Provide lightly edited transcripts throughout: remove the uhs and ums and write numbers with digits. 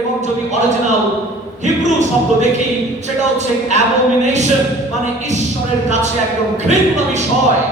এবং যদি original Hebrew শব্দ দেখি সেটা হচ্ছে অ্যাবোমিনেশন, মানে ঈশ্বরের কাছে একদম ঘৃণ্য বিষয়।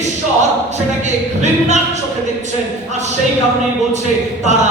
ঈশ্বর সেটাকে ঘৃণার চোখে দেখছেন, আর সেই কারণেই বলছে তারা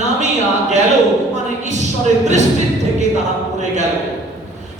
নামিয়া গেল, মানে ঈশ্বরের দৃষ্টির থেকে তারা পড়ে গেল।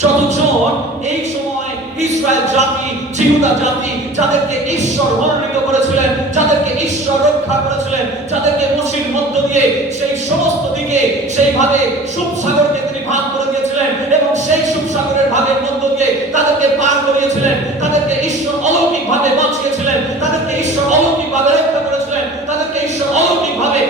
যতজন এই সময় ইসরায়েল জাতি, জিহুদা জাতি, যাদেরকে ঈশ্বর মনোনীত করেছিলেন, যাদেরকে ঈশ্বর রক্ষা করেছিলেন, যাদেরকে মসির মধ্য দিয়ে সেই সমস্ত দিকে সেইভাবে সুপ সাগরকে তিনি ভাগ করে দিয়েছিলেন এবং সেই সুপ সাগরের ভাগের মধ্য দিয়ে তাদেরকে পার করিয়েছিলেন, তাদেরকে ঈশ্বর অলৌকিকভাবে বাঁচিয়েছিলেন, তাদেরকে ঈশ্বর অলৌকিকভাবে রক্ষা করেছিলেন, তাদেরকে ঈশ্বর অলৌকিকভাবে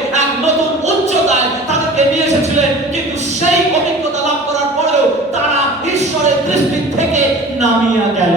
এক নতুন উচ্চতায় তাদেরকে নিয়ে এসেছিলেন। কিন্তু সেই অভিজ্ঞতা লাভ করার পরেও তারা ঈশ্বরের দৃষ্টি থেকে নামিয়া গেল।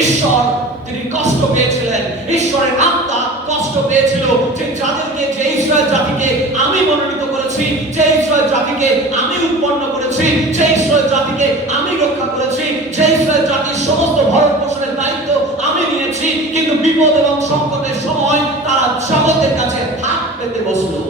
ঈশ্বর তিনি কষ্ট পেয়েছিলেন, ঈশ্বরের আত্মা কষ্ট পেয়েছিল যে যাদেরকে, যে ইসরায়েল জাতিকে আমি মনোনীত করেছি, যে ইসরায়েল জাতিকে আমি উৎপন্ন করেছি, যে ইসরায়েল জাতিকে আমি রক্ষা করেছি, যে ইসরায়েল জাতির সমস্ত ভরণ পোষণের দায়িত্ব আমি নিয়েছি, কিন্তু বিপদ এবং সংকটের সময় তারা জগতের কাছে হাত পেতে বসলো।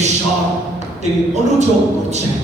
ঈশ্বর তিনি অনুযোগ করছেন।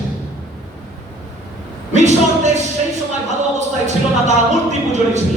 মিশর দেশ সেই সময় ভালো অবস্থায় ছিল না, তারা মূর্তি পূজনী ছিল।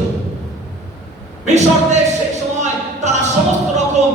মিশর দেশ সেই সময় তারা সমস্ত রকম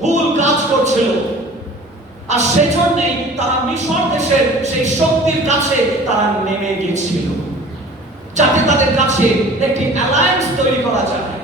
ভুল কাজ করছিল, আর সেই জন্যই তারা মিশর দেশের সেই শক্তির কাছে তারা নেমে গিয়েছিল, যাতে তাদের কাছে একটি অ্যালায়েন্স তৈরি করা যায়,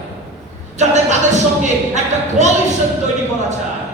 যাতে তাদের সঙ্গে একটা কোয়ালিশন তৈরি করা যায়,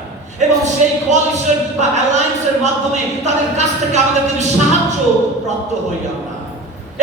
এবং সেই কোয়ালিশন বা অ্যালায়েন্সের মাধ্যমে তাদের কাছ থেকে আমাদের যদি সাহায্য প্রাপ্ত হই, আমরা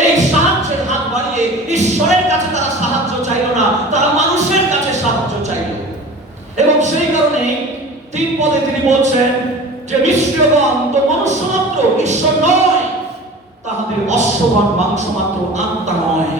এই সাহায্যের হাত বাড়িয়ে ঈশ্বরের কাছে তারা সাহায্য চাইল না, তারা মানুষের কাছে সাহায্য চাইল। এবং সেই কারণে 3 পদে তিনি বলছেন যে মিশ্রগণ তো মনুষ্য মাত্র, ঈশ্বর নয়, তাহাদের অশ্বগণ মাংস মাত্র, আত্মা নয়।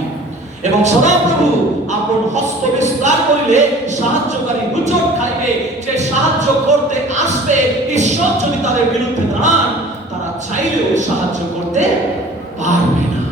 এবং সদাপ্রভু আপন হস্ত বিস্তার করিলে সাহায্যকারী হুচট খাইবে, যে সাহায্য করতে আসবে ঈশ্বর যদি তাদের বিরুদ্ধে দাঁড়ান, তারা চাইলেও সাহায্য করতে পারবে না।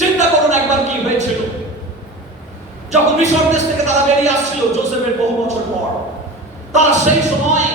চিন্তা করুন একবার কি হয়েছিল যখন মিশর দেশ থেকে তারা বেরিয়ে আসছিল যোসেফের বহু বছর পর। তারা সেই সময়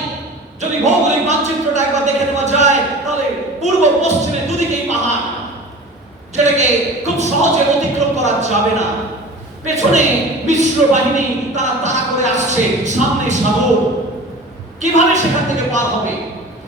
যদি ভৌগোলিক মানচিত্রটা একবার দেখে নেওয়া যায়, তাহলে পূর্ব পশ্চিমে দুদিকেই পাহাড়, যেটাকে খুব সহজে অতিক্রম করা যাবে না। পেছনে মিশ্র বাহিনী তারা তাড়া করে আসছে, সামনে সাগর, কিভাবে সেখান থেকে পার হবে?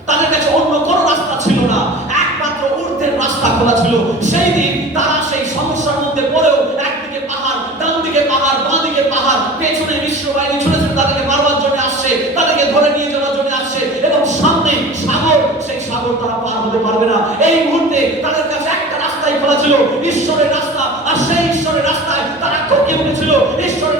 তাদের কাছে অন্য কোনো রাস্তা ছিল না, একমাত্র ঊর্ধ্বের রাস্তা খোলা ছিল। সেই দিন তারা সেই সমস্যার মধ্যে পড়েও একদিকে পাহাড়, ডান দিকে পাহাড়, বাঁ দিকে পাহাড়, পেছনে মিশ্র বাহিনী ছোট ছোট তাদেরকে মারবার জন্য আসছে, তাদেরকে ধরে নিয়ে যাওয়ার জন্য আসছে, এবং সামনে সাগর, সেই সাগর তারা পার হতে পারবে না। এই মুহূর্তে তাদের কাছে একটা রাস্তাই খোলা ছিল, ঈশ্বরের রাস্তা। আর সেই ঈশ্বরের রাস্তায় তারা ঠকে উঠেছিল, ঈশ্বরের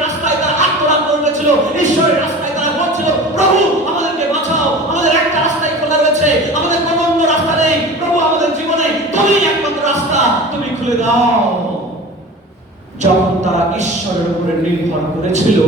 রাস্তায় তারা আত্মরাগ করে উঠেছিল, ঈশ্বরের রাস্তায় তারা বলছিল, প্রভু আমাদেরকে বাঁচাও, আমাদের একটা রাস্তাই খোলা রয়েছে, আমাদের কোনো অন্য রাস্তা নেই। প্রভু আমাদের জীবনে তুমি একমাত্র রাস্তা, তুমি খুলে দাও। যখন তারা ঈশ্বরের উপরে নির্ভর করেছিল,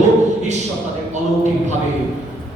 ঈশ্বর তাদের অলৌকিকভাবে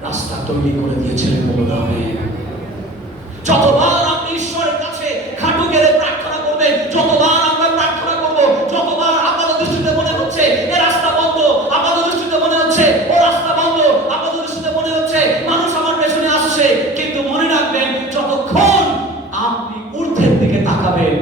রাস্তা তৈরি করে দিয়েছিলেন। বলতে হবে, যতবার আপনি ঈশ্বরের কাছে খাটু গেড়ে প্রার্থনা করবেন, যতবার আমরা প্রার্থনা করব, যতবার আপাত দৃষ্টিতে মনে হচ্ছে এ রাস্তা বন্ধ, আপাত দৃষ্টিতে মনে হচ্ছে ও রাস্তা বন্ধ, আপাত দৃষ্টিতে মনে হচ্ছে মানুষ আমার পেছনে আসছে, কিন্তু মনে রাখবেন যতক্ষণ আপনি ঊর্ধ্বের দিকে তাকাবেন,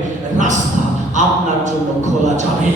রাস্তা আপনার জন্য খোলা যাবে।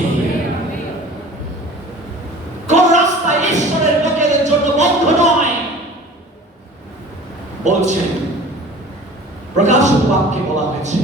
কোন রাস্তা ঈশ্বরের লোকেদের জন্য বন্ধ নয়। বলছেন প্রকাশক বাক্যে বলা হয়েছে,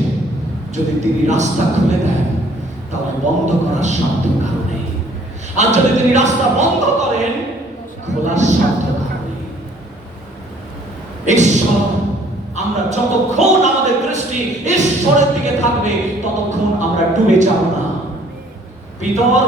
যদি তিনি রাস্তা খুলে দেন তাহলে বন্ধ করার সাধ্য কারো নেই, আর যদি তিনি রাস্তা বন্ধ করেন খোলার সাধ্য কারো নেই। ঈশ্বর, আমরা যতক্ষণ আমাদের দৃষ্টি ঈশ্বরের দিকে থাকবে ততক্ষণ আমরা ডুবে যাব না। পিতর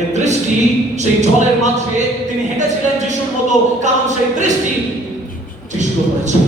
এর দৃষ্টি সেই জলের মাঝে তিনি হেঁটেছিলেন যিশুর মতো, কারণ সেই দৃষ্টি যিশুর উপরে ছিল।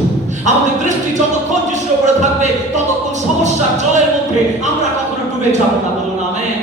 আমাদের দৃষ্টি যতক্ষণ যিশুর উপরে থাকবে ততক্ষণ সমস্যার জলের মধ্যে আমরা কখনো ডুবে যাব না। বলুন আমেন।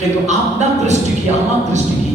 কিন্তু আপনার দৃষ্টি কি, আমার দৃষ্টি কি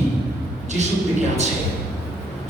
যিশুর দিকে আছে?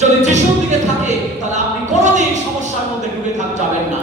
যদি যিশুর দিকে থাকে তাহলে আপনি কোনোদিন সমস্যার মধ্যে ডুবে যাবেন না।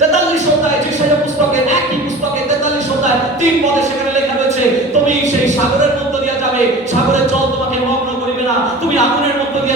43 অধ্যায় যিশায়া পুস্তকের, একই পুস্তকে 43 অধ্যায় 3 পদে সেখানে লেখা রয়েছে, তুমি সেই সাগরের মধ্য দিয়ে যাবে, সাগরের জল তোমাকে মগ্ন করিবে না, তুমি আগুনের মধ্য দিয়ে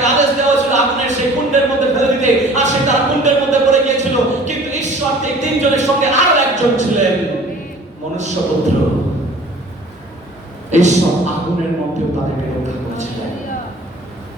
তাকে আদেশ দেওয়া হয়েছিল আগুনের সেই কুণ্ডের মধ্যে ফেলে দিতে, আর সে তার কুণ্ডের মধ্যে পড়ে গিয়েছিল। কিন্তু ঈশ্বর ঠিক তিনজনের সঙ্গে আরো একজন ছিলেন, মনুষ্যপুত্র। ঈশ্বর আগুনের মধ্যেও তাদেরকে রক্ষা করেছিলেন।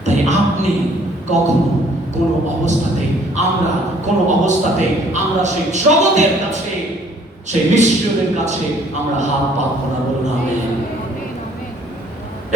তাই আপনি কখনো কোনো অবস্থাতে আমরা সেই জগতের কাছে, সেই নিষ্ক্রিয়দের কাছে আমরা হাত পাতবো না। বলুন আমেন।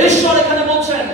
ঈশ্বর এখানে বলছেন,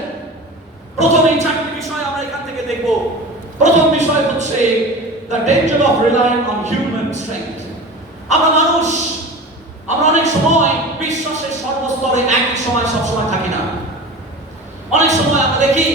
প্রথমেই চারটি বিষয় আমরা এখান থেকে দেখব। প্রথম বিষয় হচ্ছে the danger of relying on human strength। আমরা মানুষ, আমরা অনেক সময় বিশ্বাসের সর্বস্তরে একই সময় সবসময় থাকি না। অনেক সময় আমরা দেখি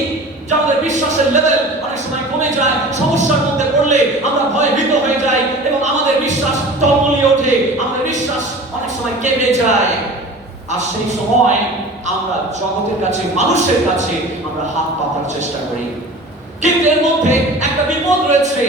যে আমাদের বিশ্বাসের লেভেল অনেক সময় কমে যায়। সমস্যার মধ্যে পড়লে আমরা ভয়ে ভীত হয়ে যাই এবং আমাদের বিশ্বাস টলমলিয়ে ওঠে, আমাদের বিশ্বাস অনেক সময় কেঁপে যায়। আর সেই সময় আমরা জগতের কাছে, মানুষের কাছে আমরা হাত পাতার চেষ্টা করি। কিন্তু এর মধ্যে একটা বিপদ রয়েছে,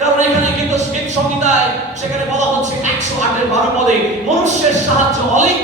কারণ এখানে কিন্তু গীত সংহিতায় সেখানে বলা হচ্ছে 108-12 পদে, মনুষ্যের সাহায্য অলিক,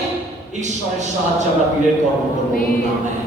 ঈশ্বরের সাহায্য আমরা বীরের কর্ম করব। আমেন।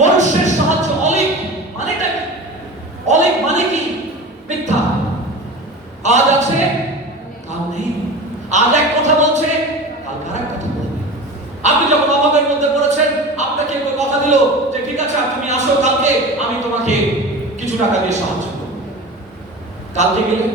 মনুষ্যের সাহায্য অলিক মানেটা কি? অলিক মানে কি? মিথ্যা। আজ আছে কাল নেই, আজ এক কথা বলছে কাল আরেক কথা বলবে। আপনি যখন অভাবের মধ্যে পড়েছেন, আপনাকে কেউ কথা দিল যে ঠিক আছে তুমি আসো কালকে, আমি তোমাকে কিছু টাকা দিয়ে সাহায্য করব। কালকে গেলে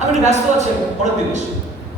আমি একটু ব্যস্ত আছি, পরের দিন এসো।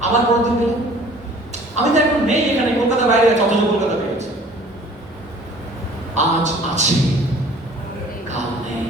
আবার পরের দিন গেলে আমি তো এখন নেই এখানে, কলকাতা বাইরে গেছে, অথচ কলকাতা পেয়েছে। আজ আছে কাল নেই।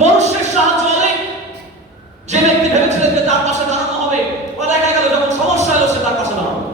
মনুষ্যের সাহায্য অনেক। যে ব্যক্তি ভেবেছিলেন যে তার পাশে দাঁড়ানো হবে, ও দেখা গেল যখন সমস্যা এলো সে তার পাশে দাঁড়ানো।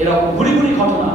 এরকম ঘুরি ঘুরি ঘটনা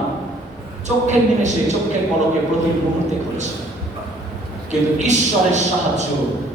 চোখের নিমেষে, চোখের পলকে প্রতি মুহূর্তে ঘটেছে। কিন্তু ঈশ্বরের সাহায্য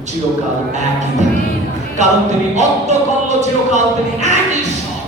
চিরকাল একই থাকে, কারণ তিনি অন্তকল্য, চিরকাল তিনি এক ঈশ্বর।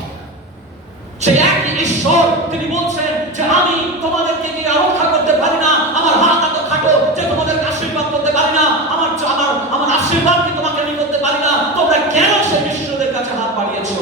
সেই একই ঈশ্বর তিনি বলছেন যে আমি তোমাদেরকে দিয়ে রক্ষা করতে পারি না, আমার হাত এত খাটো যে তোমাদেরকে আশীর্বাদ করতে পারি না, আমার আশীর্বাদ কি তোমাকে আমি করতে পারি না, তোমরা কেন সেই বিশ্বদের কাছে হাত বাড়িয়েছো?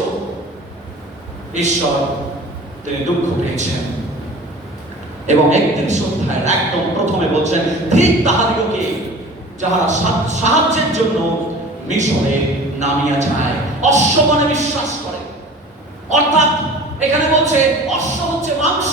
ঈশ্বর তিনি দুঃখ পেয়েছেন এবং 31 অধ্যায়ের একদম প্রথমে বলছেন, ঠিক তাহাদিগকে যাহারা সাহায্যের জন্য মিশরে নামিয়া যায়, অশ্ব মানে বিশ্বাস করে। অর্থাৎ এখানে বলছে অশ্ব হচ্ছে মাংস।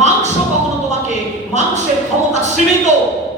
মাংস কখনো তোমাকে, মাংসের ক্ষমতা সীমিত,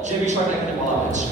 যে বিষয়টা এখানে বলা হয়েছে।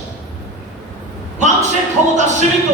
মাংসের ক্ষমতা সীমিত,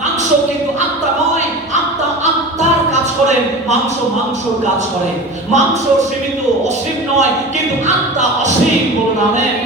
মাংস কিন্তু আত্মা নয়। আত্মা আত্মার কাজ করে, মাংস মাংসর কাজ করে। মাংস সীমিত, অসীম নয়, কিন্তু আত্মা অসীম। বলুন আমেন।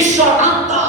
ঈশ্বর আত্মা,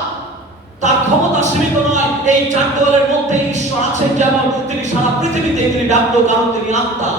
তার ক্ষমতা সীমিত নয়। এই চার দেওয়ালের মধ্যে ঈশ্বর আছেন, যেমন তিনি সারা পৃথিবীতে তিনি ব্যক্ত, কারণ তিনি আত্মা।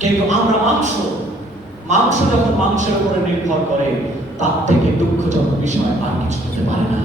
কিন্তু আমরা মাংস, মাংস যখন মাংসের উপরে নির্ভর করে, তার থেকে দুঃখজনক বিষয় আর কিছু হতে পারে না।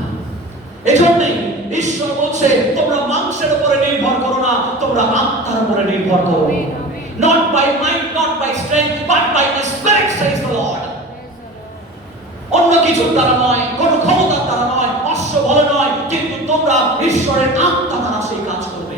এজন্যই ঈশ্বর বলছে তোমরা মাংসের উপরে নির্ভর করো না, তোমরা আত্মার উপরে নির্ভর করো। Not by might, not by strength, but by the Spirit, says the Lord. অন্য কিছুর দ্বারা নয়, কোন ক্ষমতার দ্বারা নয়, অশ্ব বলে নয়, কিন্তু তোমরা ঈশ্বরের আত্মা দ্বারা সেই কাজ করবে।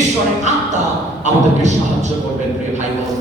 ঈশ্বরের আত্মা আমাদেরকে সাহায্য করবেন প্রিয় ভাই বোন।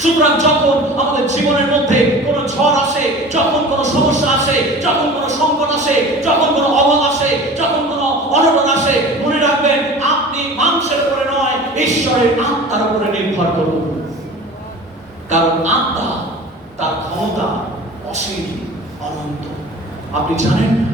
সুতরাং যখন আমাদের জীবনের মধ্যে কোনো ঝড় আসে, যখন কোনো সমস্যা আসে, যখন কোনো সংকট আসে, যখন কোনো অভাব আসে, যখন কোনো অনটন আসে, মনে রাখবেন আপনি মাংসের উপরে নয়, ঈশ্বরের আত্মার উপরে নির্ভর করুন। কারণ আত্মা, তার ক্ষমতা অসীম, অনন্ত। আপনি জানেন না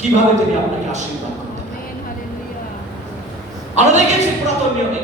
কিভাবে তিনি আপনাকে আশীর্বাদ করতে পারেন। আমরা দেখেছি পুরাতন নিয়মে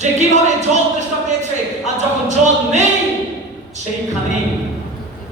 যে কিভাবে জল তেষ্টা পেয়েছে, আর যখন জল নেই সেইখানে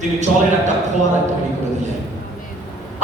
তিনি জলের একটা ফোয়ারা তৈরি করে দিলেন।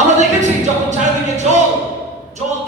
আমরা দেখেছি যখন চারিদিকে জল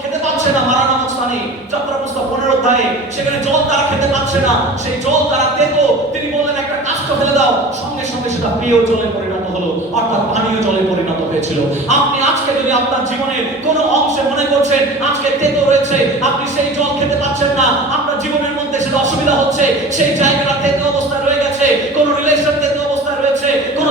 খেতে পাচ্ছে না, মারা নামক স্থানে যাত্রা পুস্তক 15 অধ্যায়ে, সেখানে জল তারা খেতে পাচ্ছে না, সেই জল তারা তেতো, তিনি বললেন একটা কাষ্ঠ ফেলে দাও, সঙ্গে সঙ্গে সেটা প্রিয় জলে পরিণত হলো, অর্থাৎ পানীয় জলে পরিণত হয়েছিল। আপনি আজকে যদি আপনার জীবনের কোনো অংশে মনে করছেন আজকে তেতো রয়েছে, আপনি সেই জল খেতে পাচ্ছেন না, আপনার জীবনের মধ্যে সেটা অসুবিধা হচ্ছে, সেই জায়গাটা তেতো অবস্থায় রয়ে গেছে, কোন রিলেশন তেতো অবস্থায় রয়েছে, কোন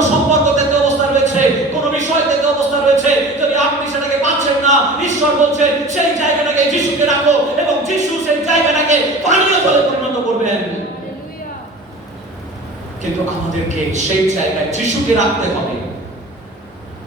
সম্পর্ক তেতো অবস্থায় রয়েছে, কোন বিষয় তেতো অবস্থায় রয়েছে, যদি আপনি সেটাকে পাচ্ছেন না, ঈশ্বর বলছেন সেই জায়গাটাকে যিশুকে রাখো এবং যিশু সেই জায়গাটাকে পানীয় জলে পরিণত করবেন। কিন্তু আমাদেরকে সেই জায়গায় যিশুকে রাখতে হবে।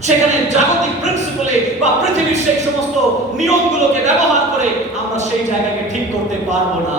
সেখানে জাগতিক প্রিন্সিপলে বা পৃথিবীর সেই সমস্ত নিয়মগুলোকে ব্যবহার করে আমরা সেই জায়গাকে ঠিক করতে পারবো না,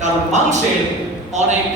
কারণ মানুষের অনেক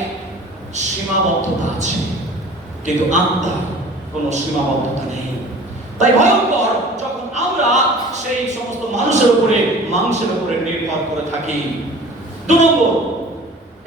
সীমাবদ্ধতা আছে, কিন্তু আত্মার কোনো সীমাবদ্ধতা নেই। তাই ভয়ঙ্কর যখন আমরা সেই সমস্ত মানুষের উপরে নির্ভর করে থাকি। 2 নম্বর,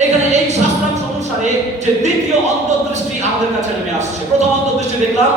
এখানে এই শাস্ত্রাংশ অনুসারে যে দ্বিতীয় অন্তর্দৃষ্টি আমাদের কাছে নেমে আসছে। প্রথম অন্তর্দৃষ্টি দেখলাম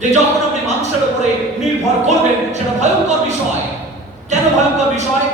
যে যখন আপনি মানুষের উপরে নির্ভর করবেন সেটা ভয়ঙ্কর বিষয়। কেন ভয়ঙ্কর বিষয়?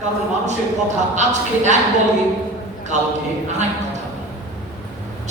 কারণ মানুষের কথা আজকে এক বলে, কালকে আরেক কথা।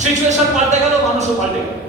সিচুয়েশন পাল্টে গেল, মানুষও পাল্টে গেল।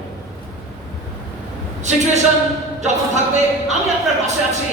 সিচুয়েশন যখন থাকবে আমি আপনার পাশে আছি,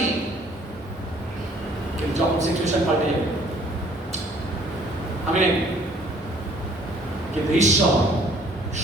কিন্তু যখন সিচুয়েশন পাল্টে যাবে আমি নেই। কিন্তু ঈশ্বর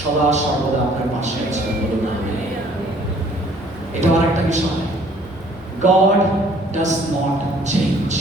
সদা সর্বদা আপনার পাশে আছেন, বলুন আমেন। এটা আরেকটা বিষয়, God does not change।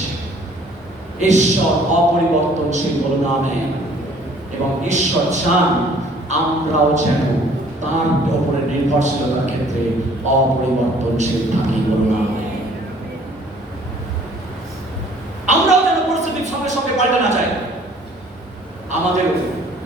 ঈশ্বর অপরিবর্তনশীল, বলুন আমেন। এবং ঈশ্বর চান আমরাও যেন তার উপরে নির্ভরশীলতার ক্ষেত্রে অপরিবর্তনশীল থাকি, বলুন আমেন। আমরাও যেন পরিস্থিতির সঙ্গে সঙ্গে পাল্টে না যাই। আমাদের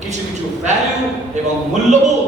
কিছু কিছু ভ্যালু এবং মূল্যবোধ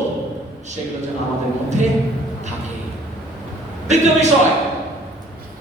সেগুলো যেন আমাদের মধ্যে থাকে। দ্বিতীয় বিষয়,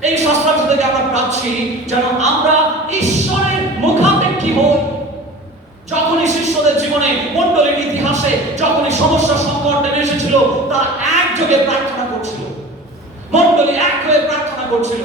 এই শাস্ত্রাংশ থেকে আমরা পাচ্ছি যেন আমরা ঈশ্বরের মুখাপেক্ষী হই। যখনই শিষ্যদের জীবনে মণ্ডলীর ইতিহাসে যখনই সমস্যা সংকট নেমে এসেছিল, তারা একযোগে প্রার্থনা করছিল। মণ্ডলী এক হয়ে প্রার্থনা করছিল,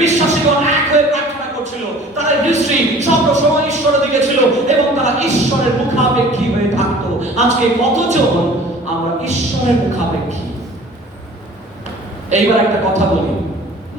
বিশ্বাসীগণ এক হয়ে প্রার্থনা করছিল। তাদের দৃষ্টি সবসময় ঈশ্বরের দিকে ছিল এবং তারা ঈশ্বরের মুখাপেক্ষী হয়ে থাকতো। আজকে কতজন আমরা ঈশ্বরের মুখাপেক্ষী? এইবার একটা কথা বলি,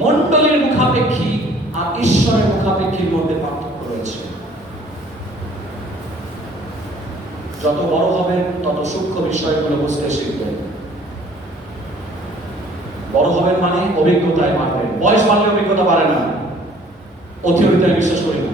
মণ্ডলীর মুখাপেক্ষী আর ঈশ্বরের মুখাপেক্ষীর মধ্যে পার্থক্য রয়েছে। যত বড় হবেন তত সূক্ষ্ম বিষয়গুলো বুঝতে শিখবেন। বড় হবেন মানে অভিজ্ঞতায় বাড়বেন। বয়স বাড়লে অভিজ্ঞতা বাড়ে না, অথরিটিতে বিশ্বাস করি না।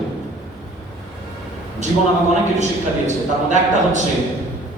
জীবন আমাকে অনেক কিছু শিক্ষা দিয়েছে, তার মধ্যে একটা হচ্ছে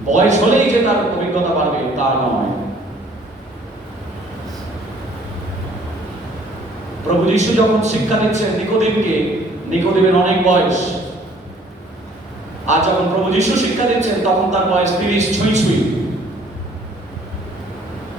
বয়স হলেই যে তার অভিজ্ঞতা বাড়বে তা নয়। প্রভু যীশু যখন শিক্ষা দিচ্ছেন নিকোদিমকে, নিকোদিমের অনেক বয়স। আর যখন প্রভু যীশু শিক্ষা দিচ্ছেন তখন তার বয়স 30 ছুঁই ছুঁই।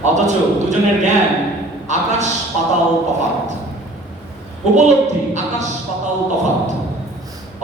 অথচ দুজনের জ্ঞান আকাশ পাতাল তফাৎ, উপলব্ধি আকাশ পাতাল তফাৎ।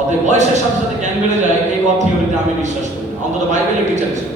অতএব বয়সের সাথে সাথে জ্ঞান বেড়ে যায়, এই থিওরিতে আমি বিশ্বাস করি না, অন্তত বাইবেলের টিচার ছিল।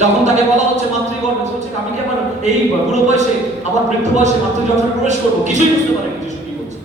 যখন তাকে বলা হচ্ছে মাতৃগর্ভে, বলছে আমি কি আবার এই বুড়ো বয়সে আবার বৃদ্ধ বয়সে মাতৃগর্ভে প্রবেশ করবো? কিছুই বুঝতে পারেনি যিশু কি বলছে।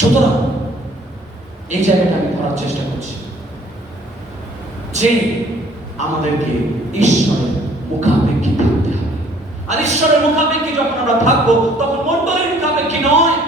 সুতরাং এই জায়গাটা আমি ধরার চেষ্টা করছি যে আমাদেরকে ঈশ্বরের মুখাপেক্ষী থাকতে হবে। আর ঈশ্বরের মুখাপেক্ষী যখন আমরা থাকবো তখন মণ্ডলীর মুখাপেক্ষী নয়।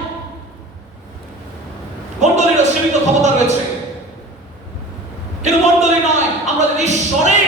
মণ্ডলীরও সীমিত ক্ষমতা রয়েছে, কিন্তু মণ্ডলী নয়। আমরা যদি ঈশ্বরের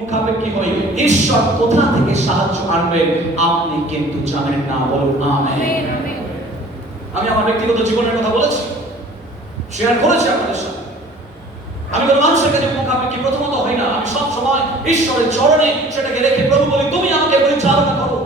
মুখাপেক্ষী হই, ঈশ্বর কোথা থেকে সাহায্য আনবেন আপনি কিন্তু জানেন না, বলুন আমেন। আমি আমার ব্যক্তিগত জীবনের কথা বলেছি, শেয়ার করেছি আপনাদের সাথে। আমি কোনো মানুষের কাছে মুখাপেক্ষী প্রথমত হই না। আমি সব সময় ঈশ্বরের চরণে সেটাকে রেখে প্রভু বলি, তুমি আমাকে পরিচালনা করো,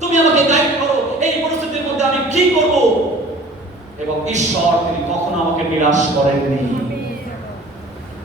তুমি আমাকে গাইড করো, এই পরিস্থিতির মধ্যে আমি কি করব। এবং ঈশ্বর তিনি কখনো আমাকে নিরাশ করেননি।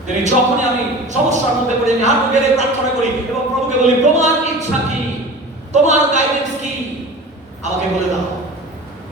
তিনি যখনই আমি সমস্যার মধ্যে পড়ে আমি হাঁটু গেড়ে প্রার্থনা করি এবং প্রভুকে বলি, তোমার ইচ্ছা কি, তোমার গাইডেন্স কি, আমাকে বলে দাও।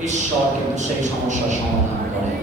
ঈশ্বর কিন্তু সেই সমস্যার সমাধান করেন।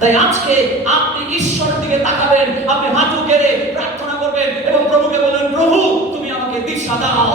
তাই আজকে আপনি ঈশ্বরের দিকে তাকাবেন, আপনি হাঁটু গেড়ে প্রার্থনা করবেন এবং প্রভুকে বলবেন, প্রভু তুমি আমাকে দিশা দাও।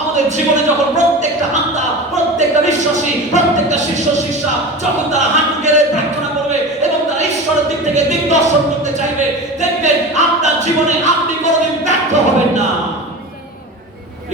আমাদের জীবনে যখন প্রত্যেকটা আত্মা, প্রত্যেকটা বিশ্বাসী, প্রত্যেকটা শিষ্য শিষ্যা যখন তারা হাঁটু গেড়ে প্রার্থনা করবে এবং তারা ঈশ্বরের দিক থেকে দিক দর্শন করতে চাইবে, দেখবেন আপনার জীবনে আপনি কোনোদিন ব্যর্থ হবেন না।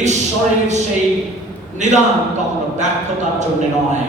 ঈশ্বরের সেই নিদান কখনো ব্যর্থতার জন্য নয়।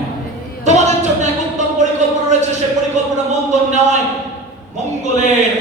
তোমাদের জন্য এক উত্তম পরিকল্পনা রয়েছে, সেই পরিকল্পনা মন্দ নয়, মঙ্গলের।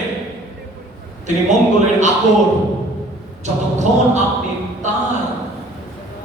তিনি মঙ্গলের আকর। যতক্ষণ আপনি তার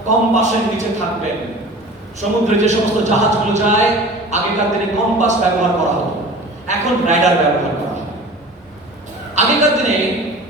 কম্পাসের নিচে থাকবেন। সমুদ্রে যে সমস্ত জাহাজগুলো যায়, আগেকার দিনে কম্পাস ব্যবহার করা হতো, এখন রাডার ব্যবহার করা হয়। আগেকার দিনে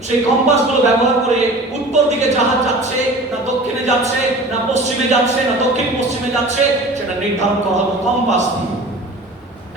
সেই কম্পাসগুলো ব্যবহার করে উত্তর দিকে জাহাজ যাচ্ছে না দক্ষিণে যাচ্ছে না পশ্চিমে যাচ্ছে না দক্ষিণ পশ্চিমে যাচ্ছে সেটা নির্ধারণ করা হতো কম্পাস দিয়ে।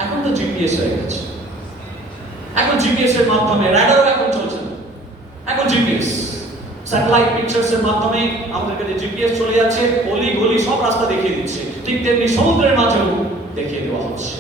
এখন তো জিপিএস হয়ে গেছে। এখন জিপিএস এর মাধ্যমে রাডারও এখন চলছে না, এখন জিপিএস স্যাটেলাইট পিকচার্স এর মাধ্যমে আমাদের কাছে জিপিএস চলে যাচ্ছে, অলি গলি সব রাস্তা দেখিয়ে দিচ্ছে। ঠিক তেমনি সমুদ্রের মাঝেও দেখিয়ে দেওয়া হচ্ছে।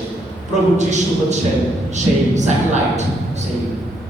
প্রভু যিশু হচ্ছেন সেই স্যাটেলাইট, সেই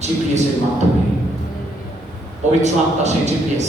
জিপিএস এর মাধ্যমে। পবিত্র আত্মা সেই জিপিএস,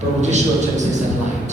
প্রভু যিশু হচ্ছেন সেই স্যাটেলাইট।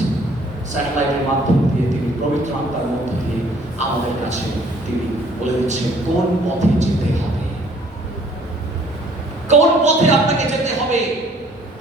স্যাটেলাইটের মাধ্যম দিয়ে তিনি পবিত্র আত্মার মধ্য দিয়ে আমাদের কাছে তিনি বলে দিচ্ছেন কোন পথে যেতে হবে, কোন পথে আপনাকে যেতে হবে।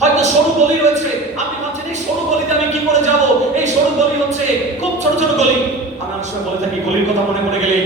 হয়তো সরু গলি রয়েছে, আপনি ভাবছেন এই সরু গলিতে আমি কি করে যাব, এই সরু গলি হচ্ছে খুব ছোট ছোট গলি। আমি অনেক সময় বলে থাকি গলির কথা মনে পড়ে গেলে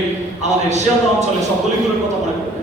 আমাদের শিয়ালদহ অঞ্চলে সব গলিগুলোর কথা মনে পড়ে।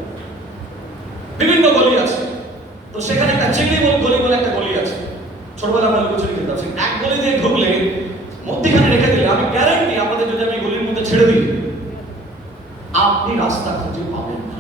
বিভিন্ন গলি আছে, তো সেখানে একটা চিংড়ি গলি বলে একটা গলি আছে। ছোটবেলা আমরা লুকোচুরি খেলতে আছি, এক গলি দিয়ে ঢুকলে মধ্যখানে রেখে দিলে আমি গ্যারান্টি আপনাদের যদি আমি গলির মধ্যে ছেড়ে দিই আপনি রাস্তা খুঁজে পাবেন না।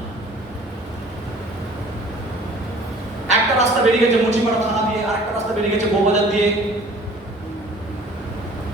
একটা রাস্তা বেরিয়ে গেছে মুচিপাড়া থানা দিয়ে, আর একটা রাস্তা বেরিয়ে গেছে বউবাজার দিয়ে।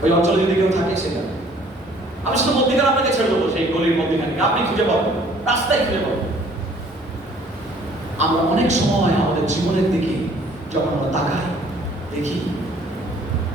ওই অঞ্চলে যদি কেউ থাকে সেটা আমি শুধু মধ্যখানে আপনাকে ছেড়ে দেবো, সেই গলির মধ্যখানে আপনি খুঁজে পাবেন, রাস্তায় খুঁজে পাবেন। আমরা অনেক সময় আমাদের জীবনের দিকে যখন আমরা তাকাই দেখি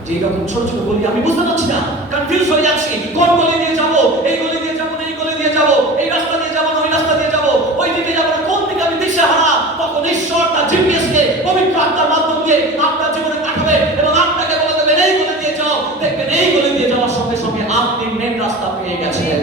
যে এরকম ছোট ছোট গলি, আমি বুঝতে পারছি না, কনফিউজ হয়ে যাচ্ছি, কোন গলি দিয়ে যাব, এই গলি দিয়ে যাব না এই গলি দিয়ে যাব, এই রাস্তা দিয়ে যাব না ওই রাস্তা দিয়ে যাব, ওই দিকে যাব না কোন দিকে আমি দিশেহারা। তখন ঈশ্বর তার জিপিএস কে পবিত্র আত্মার মাধ্যম দিয়ে আপনার জীবনে পাঠাবে এবং আপনাকে বলে দেবেন এই গলি দিয়ে যাও। দেখবেন এই গলি দিয়ে যাওয়ার সঙ্গে সঙ্গে আপনি মেন রাস্তা পেয়ে গেছেন।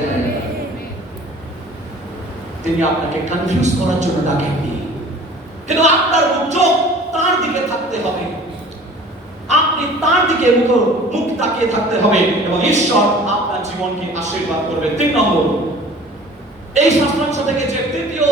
তিনি আপনাকে কনফিউজ করার জন্য ডাকেননি, কিন্তু আপনার চোখ তার দিকে থাকতে হবে, আপনি তার দিকে মুখ তাকিয়ে থাকতে হবে এবং ঈশ্বর আপনার জীবনকে আশীর্বাদ করবে। 3 নম্বর, এই শাস্ত্রাংশ থেকে যে তৃতীয়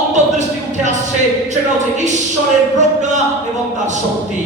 অন্তর্দৃষ্টি উঠে আসছে সেটা হচ্ছে ঈশ্বরের প্রজ্ঞা এবং তার শক্তি।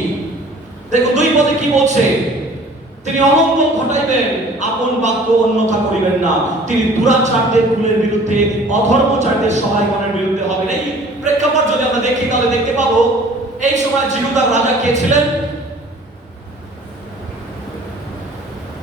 দেখুন 2 পদে কি বলছে, তিনি অমঙ্গল ঘটাইবেন, আপন বাক্য অন্যথা করিবেন না। তিনি দুরাচারদের কুলের বিরুদ্ধে, অধর্মচারদের সহায়গণের বিরুদ্ধে হবেন। এই প্রেক্ষাপট যদি আমরা দেখি তাহলে দেখতে পাবো এই সময় জিহুদার রাজা কে ছিলেন?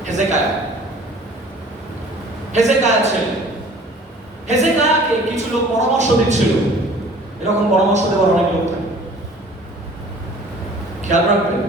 হেজেকিয়া। হেজেকিয়া ছিলেন। হেজেকিয়াকে কিছু লোক পরামর্শ দিচ্ছিল, এরকম পরামর্শ দেওয়ার অনেক লোক থাকে, খেয়াল রাখবেন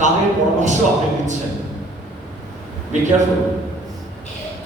তাদের পরামর্শ আপনি দিচ্ছেন, বি কেয়ারফুল।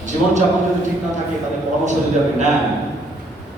জীবনযাপন যদি ঠিক না থাকে তাদের পরামর্শ যদি আপনি নেন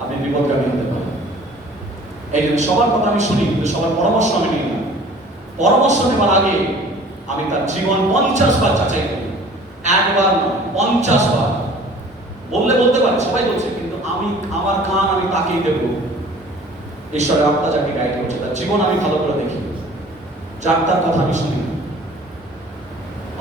আপনি বিপদগামী হতে পারেন। এই জন্য সবার কথা আমি শুনি কিন্তু সবার পরামর্শ আমি নিই না। পরামর্শ নেওয়ার আগে আমি তার জীবন 50 বার যাচাই করি, একবার নয় 50 বার। বলতে পারে সবাই বলছে, কিন্তু আমি আমার কান আমি তাকেই দেব ঈশ্বরের আত্মা যাকে গাইড করছে তার জীবন আমি ভালো করে দেখি, যার তার কথা আমি শুনি না।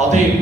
অতএব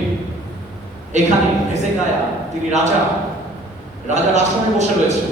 এখানে হেজেকিয়া তিনি রাজার আসনে বসে রয়েছেন।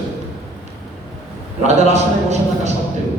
রাজার আসনে বসে থাকা সত্ত্বেও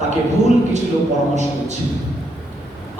তাকে ভুল কিছু লোক পরামর্শ দিচ্ছে,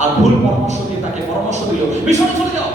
আর ভুল পরামর্শ দিয়ে তাকে পরামর্শ দিল মিশরে চলে যাও,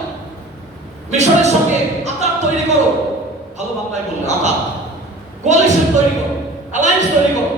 মিশরের সঙ্গে আতাত তৈরি করো, ভালো বাংলায় বললেন আতাত, কোয়ালিশন তৈরি করো, অ্যালায়েন্স তৈরি করো,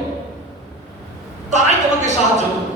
তারাই তোমাকে সাহায্য করবে।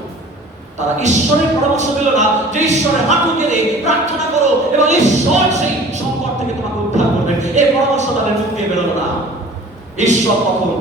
তারা ঈশ্বরের পরামর্শ দিল না যে ঈশ্বরের হাঁটু গেড়ে প্রার্থনা করো এবং ঈশ্বর সেই সংকট থেকে তোমাকে উদ্ধার করবেন। এই পরামর্শ তাদের মুখ দিয়ে বেরোলো না। ঈশ্বর তখন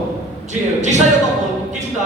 যিশাইয়া তখন কিছুটা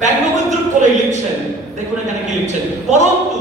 ব্যঙ্গবিদ্রুপ করে লিখছেন। দেখুন এখানে কি লিখছেন, পরন্তু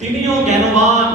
তিনিও জ্ঞানবান।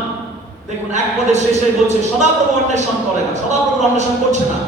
দেখুন এক পদের শেষে বলছে সদাপ্রভু অন্বেষণ করে না, সদাপ্রভু অন্বেষণ করছে না,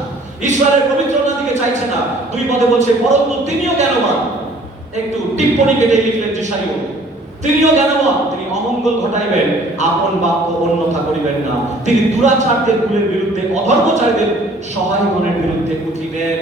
ঈশ্বরের পবিত্রতার দিকে চাইছে না। 2 পদে বলছে পরন্তু তিনিও জ্ঞানবান। একটু টিপ্পনি কেটে লিখলেন যিশাইয়া, তিনিও জ্ঞানবান, তিনি অমঙ্গল ঘটাইবেন, আপন বাক্য অন্যথা করিবেন না। তিনি দুরাচারদের কুলের বিরুদ্ধে, অধর্মচারীদের সহায়গণের বিরুদ্ধে উঠিবেন।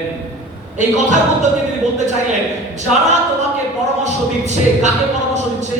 এই কথার মধ্যে তিনি বলতে চাইলেন যারা তোমাকে পরামর্শ দিচ্ছে, কাকে পরামর্শ দিচ্ছে?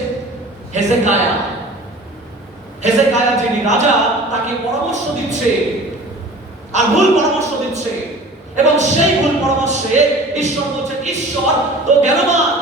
হেজেকিয়া যিনি রাজা তাকে পরামর্শ দিচ্ছে আর ভুল পরামর্শ দিচ্ছে, এবং সেই ভুল পরামর্শে ঈশ্বর বলছেন ঈশ্বর তো জ্ঞানবান।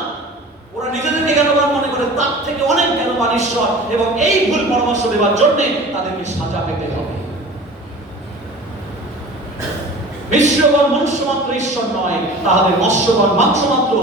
ওরা নিজেদেরকে জ্ঞানবান মনে করে, তার থেকে অনেক জ্ঞানবান ঈশ্বর, এবং এই ভুল পরামর্শ দেওয়ার জন্য তাদেরকে সাজা পেতে হবে। ঈশ্বরগণ মনুষ্য মাত্র ঈশ্বর নয়, তাহলে মৎস্যগণ মাংস মাত্র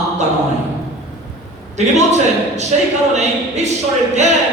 আত্মা নয়। তিনি বলছেন সেই কারণে ঈশ্বরের জ্ঞান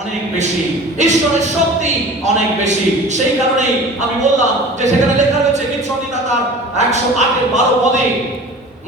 অনেক বেশি, ঈশ্বরের শক্তি অনেক বেশি। সেই কারণেই আমি বললাম যে সেখানে লেখা রয়েছে বিচ্ছন্নতা তার 108-12 পদে,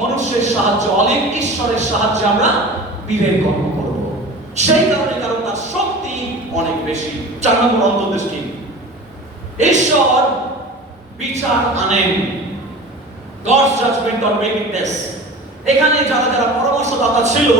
মনুষ্যের সাহায্য অলিক, ঈশ্বরের সাহায্যে আমরা বীরের কর্ম করব। সেই কারণে, কারণ তার শক্তি অনেক বেশি। 4 নম্বর অন্তর্দৃষ্টি, ঈশ্বর বিচার আনেন। God's judgment on wickedness। এখানে যারা যারা পরামর্শদাতা ছিল,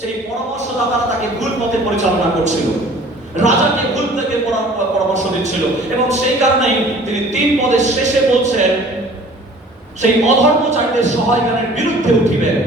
সেই পরামর্শদাতারা তাকে ভুল পথে পরিচালনা করছিল, রাজাকে ভুল থেকে পরামর্শ দিচ্ছিল, এবং সেই কারণেই তিনি 3 পদের শেষে বলছেন সেই অধর্মচারীদের সহায়গানের বিরুদ্ধে উঠিবেন।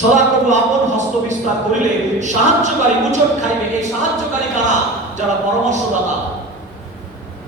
সদাপ্রভু আপন হস্ত বিস্তার করিলে সাহায্যকারী উচট খাইবে। এই সাহায্যকারী কারা? যারা পরামর্শদাতা,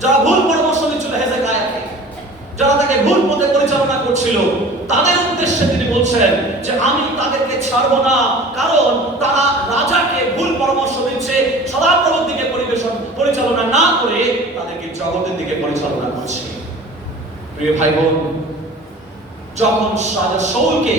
যারা ভুল পরামর্শ দিচ্ছিল হেজেকিয়াকে, যারা তাকে ভুল পথে পরিচালনা করছিল, তাদের উদ্দেশ্যে তিনি বলছেন যে আমি তাদেরকে ছাড়বো না, কারণ তারা রাজাকে ভুল পরামর্শ দিচ্ছে, সদাপ্রভুর দিকে পরিচালনা না করে তাদেরকে জগতের দিকে পরিচালনা করছে। প্রিয় ভাই বোন, যখন রাজা শাউলকে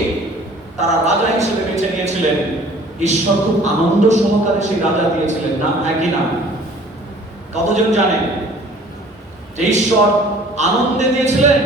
তারা রাজা হিসেবে বেছে নিয়েছিলেন, ঈশ্বর খুব আনন্দ সহকারে সেই রাজা দিয়েছিলেন না? একই না? কতজন জানেন যে ঈশ্বর আনন্দে দিয়েছিলেন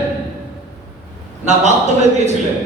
না বাধ্য হয়ে দিয়েছিলেন?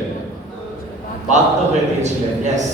বাধ্য হয়ে দিয়েছিলেন। ইয়েস,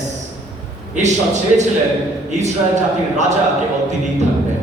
ঈশ্বর চেয়েছিলেন ইসরায়েল জাতির রাজা কেবল তিনিই থাকবেন।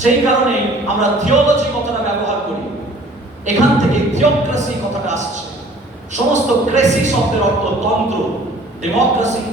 সেই কারণে আমরা থিওলজি কথাটা ব্যবহার করি, এখান থেকে থিওক্রেসি কথাটা আসছে। সমস্ত ক্রেসি শব্দের অর্থ তন্ত্র, ডেমোক্রেসি,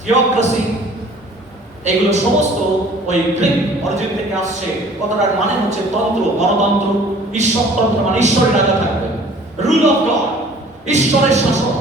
থিওক্রেসি, এগুলো সমস্ত ওই গ্রিক অরিজিন থেকে আসছে। কথাটার মানে হচ্ছে তন্ত্র, গণতন্ত্র। ঈশ্বরতন্ত্র মানে ঈশ্বরের রাজা থাকবেন, রুল অফ গড, ঈশ্বরের শাসন।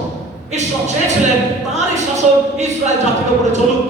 ঈশ্বর চেয়েছিলেন তাঁরই শাসন ইসরায়েল জাতির উপরে চলুক,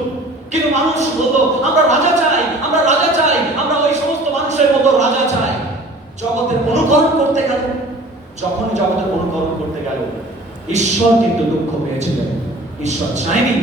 কিন্তু মানুষ বলতো আমরা রাজা চাই, আমরা রাজা চাই, আমরা ওই সমস্ত মানুষের মতো রাজা চাই। জগতের অনুকরণ করতে গেল, যখন জগতের অনুকরণ করতে গেল, ঈশ্বর কিন্তু দুঃখ পেয়েছিলেন। ঈশ্বর চায়নি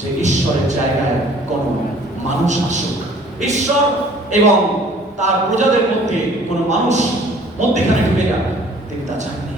যে ঈশ্বরের জায়গায় কোন মানুষ আসুক। ঈশ্বর এবং তার প্রজাদের মধ্যে কোন মানুষ মধ্যখানে ঢুকে যাবে, তিনি তা চাননি।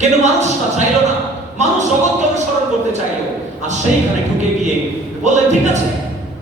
কিন্তু মানুষ তা চাইল না, মানুষ জগৎকে অনুসরণ করতে চাইল, আর সেইখানে ঢুকে গিয়ে বলে ঠিক আছে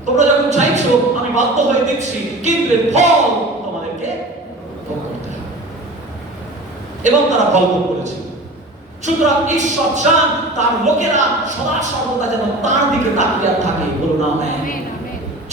তোমরা যখন চাইছো আমি বাধ্য হয়ে দিচ্ছি, কিন্তু এর ফল তোমাদেরকে ভোগ করতে হবে। এবং তারা ফল ভোগ করেছে। সুতরাং ঈশ্বর চান তার লোকেরা সদা সর্বদা যেন তার দিকে তাকিয়ে থাকে। বলুন আমেন।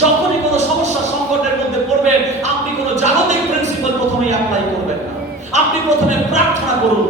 যখনই কোনো সমস্যা সংকটের মধ্যে পড়বেন, আপনি কোনো জাগতিক প্রিন্সিপাল প্রথমেই অ্যাপ্লাই করবেন না। আপনি প্রথমে প্রার্থনা করুন।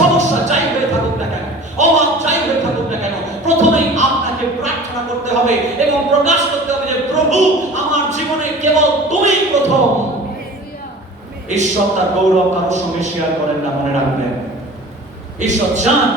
সমস্যা যাই হয়ে থাকুক না কেন, অভাব যাই হয়ে থাকুক না কেন, প্রথমেই আপনাকে প্রার্থনা করতে হবে এবং প্রকাশ করতে হবে যে প্রভু আমার জীবনে কেবল তুমিই প্রথম। ঈশ্বর তার গৌরব কারোর সঙ্গে শেয়ার করেন না, মনে রাখবেন। ঈশ্বর চান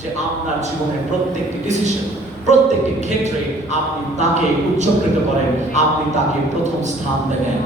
যে আপনার জীবনের প্রত্যেকটি ডিসিশন, প্রত্যেকটি ক্ষেত্রে আপনি তাকে উচ্চকৃত করেন, আপনি তাকে প্রথম স্থান দেবেন।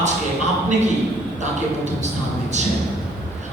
আজকে আপনি কি তাকে প্রথম স্থান দিচ্ছেন?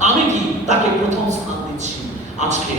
আমি কি তাকে প্রথম স্থান দিচ্ছি? আজকে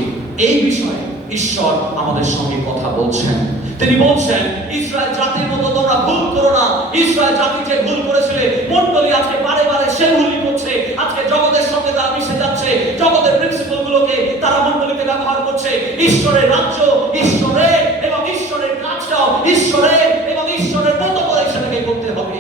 এই বিষয়ে ঈশ্বর আমাদের সঙ্গে কথা বলছেন। তিনি বলছেন ইসরায়েল জাতির মতো তোমরা ভুল করো না। ইসরায়েল জাতি যে ভুল করেছিল, মণ্ডলী আজকে বারে বারে সে ভুলই করছে। আজকে জগতের সঙ্গে তারা মিশে যাচ্ছে, জগতের প্রিন্সিপাল গুলোকে তারা মণ্ডলীতে ব্যবহার করছে। ঈশ্বরের রাজ্য, ঈশ্বরের এবং ঈশ্বরের কাজটাও ঈশ্বরের এবং ঈশ্বরের মতো করে সেটাকে করতে হবে,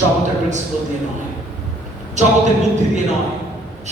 জগতের প্রিন্সিপাল দিয়ে নয়, জগতের বুদ্ধি দিয়ে নয়,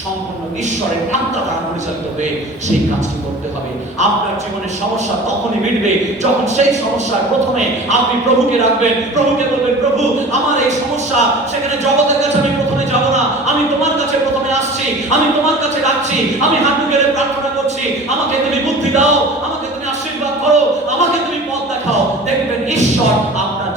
সম্পূর্ণ ঈশ্বরের আত্মা দ্বারা পরিচালিত হয়ে সেই কাজটি করতে হবে। আপনার জীবনের সমস্যা তখনই মিটবে যখন সেই সমস্যার প্রথমে আপনি প্রভুকে রাখবেন, প্রভুকে বলবেন প্রভু আমার এই সমস্যা, সেখানে জগতের কাছে আমি প্রথমে যাব না, আমি তোমার কাছে প্রথমে আসছি, আমি তোমার কাছে রাখছি, আমি হাঁটু গেড়ে প্রার্থনা করছি, আমাকে তুমি বুদ্ধি দাও, আমাকে তুমি আশীর্বাদ করো, আমাকে তুমি পথ দেখাও। দেখবেন ঈশ্বর আপনার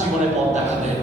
জীবনে পথ দেখাবেন।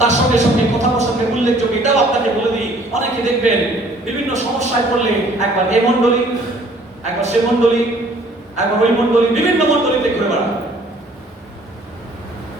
তার সঙ্গে সঙ্গে কথা প্রসঙ্গে উল্লেখযোগ্য এটাও আপনাকে বলে দিই, অনেকে দেখবেন বিভিন্ন সমস্যায় পড়লে একবার এ মণ্ডলী, একবার সে মণ্ডলী, একবার ওই মণ্ডলী, বিভিন্ন মণ্ডলীতে ঘুরে বেড়ান।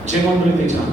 যে মণ্ডলীতে যান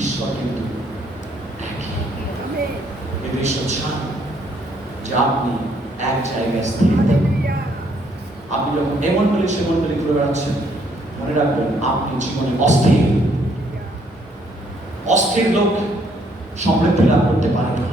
ঈশ্বর কিন্তু একই। ঈশ্বর চান যে আপনি এক জায়গায় স্থির থাকুন। আপনি যখন এ মণ্ডলী সে মণ্ডলী ঘুরে বেড়াচ্ছেন, মনে রাখবেন আপনি জীবনে অস্থির। অস্থির লোক সমৃদ্ধি লাভ করতে পারে না।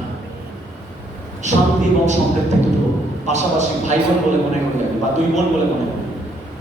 শান্তি এবং সমৃদ্ধি দুটো পাশাপাশি ভাই বোন বলে মনে করলে বা দুই বোন বলে মনে করলে,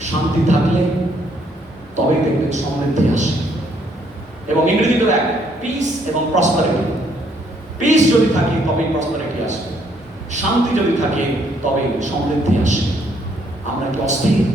শান্তি থাকলে তবেই দেখবেন সমৃদ্ধি আসে। এবং ইংরেজিতে এক, পিস এবং প্রসপারিটি। পিস যদি থাকে তবেই প্রসপারিটি আসে, শান্তি যদি থাকে তবে সমৃদ্ধি আসে। আমরা কি অস্থির?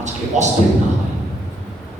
আজকে অস্থির না হয়।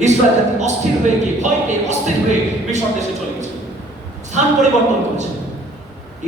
ইসরায়েল জাতি অস্থির হয়ে গিয়ে, ভয় পেয়ে অস্থির হয়ে মিশর দেশে চলে গেছিল, স্থান পরিবর্তন করেছে।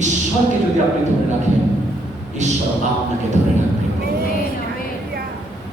ঈশ্বরকে যদি আপনি ধরে রাখেন, ঈশ্বর আপনাকে ধরে রাখবেন।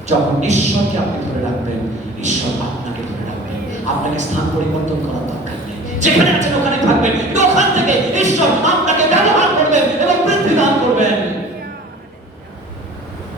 যখন ঈশ্বরকে আপনি ধরে রাখবেন, ঈশ্বর আপনাকে ধরে রাখবেন। আপনাকে স্থান পরিবর্তন করার দরকার নেই, যেখানে আছেন ওখানে থাকবেন। ওখান থেকে ঈশ্বর আপনাকে ব্যবহার করবেন এবং বৃদ্ধি দান করবেন।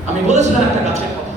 আমি বলেছিলাম একটা গাছের কথা,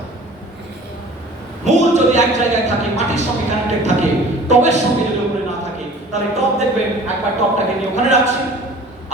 মূল যদি এক জায়গায় থাকে, মাটির সঙ্গে কানেক্টেড থাকে, টবের সঙ্গে যদি উপরে না থাকে, তাহলে টব দেখবেন একবার টবটাকে নিয়ে ওখানে রাখছি,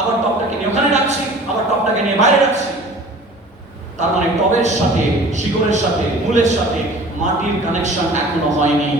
আবার টবটাকে নিয়ে ওখানে রাখছি, আবার টবটাকে নিয়ে বাইরে রাখছি। তার মানে টবের সাথে, শিকড়ের সাথে, মূলের সাথে মাটির কানেকশন এখনো হয়নি।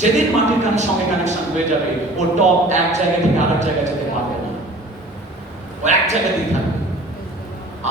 যেদিন মাটির সঙ্গে কানেকশন হয়ে যাবে, ও টব এক জায়গা থেকে আরেক জায়গায় যেতে পারবে না, ও এক জায়গাতেই থাকবে।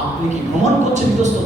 আপনি কি ভ্রমণ করছেন দোস্ত?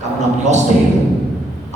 কারণ আপনি অস্থির,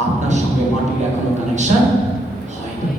আপনার সঙ্গে মাটির এখনো কানেকশন হয়নি।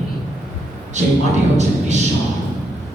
সেই মাটি হচ্ছে ঈশ্বর।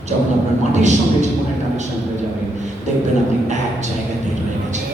যখন আপনার মাটির সঙ্গে জীবনের কানেকশন হয়ে যাবে, দেখবেন আপনি এক জায়গাতে রয়ে গেছেন।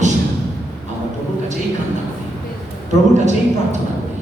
আসুন আমরা প্রভুর কাছে এই কান্না করি, প্রভুর কাছে এই প্রার্থনা করি।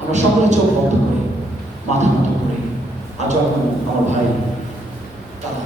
আমরা সকলে চোখ বন্ধ করি, মাথা নত করি। আর যখন আমার ভাই তারা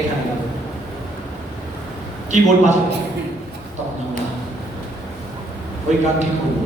এখানে কিবোর্ড বাজাবে, তখন আমরা ওই গানটি করব।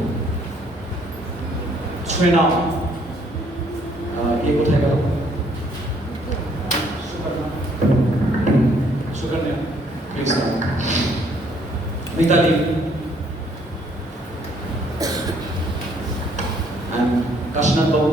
ছুঁয়ে নাও, কোথায় গেল? Sukanya, please Mitali and Kashnan Babu,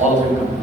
all of you come.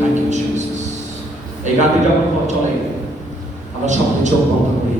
Thank you, Jesus. এই গানটি যখন চলে, আমরা সকলে চোখ বন্ধ করি।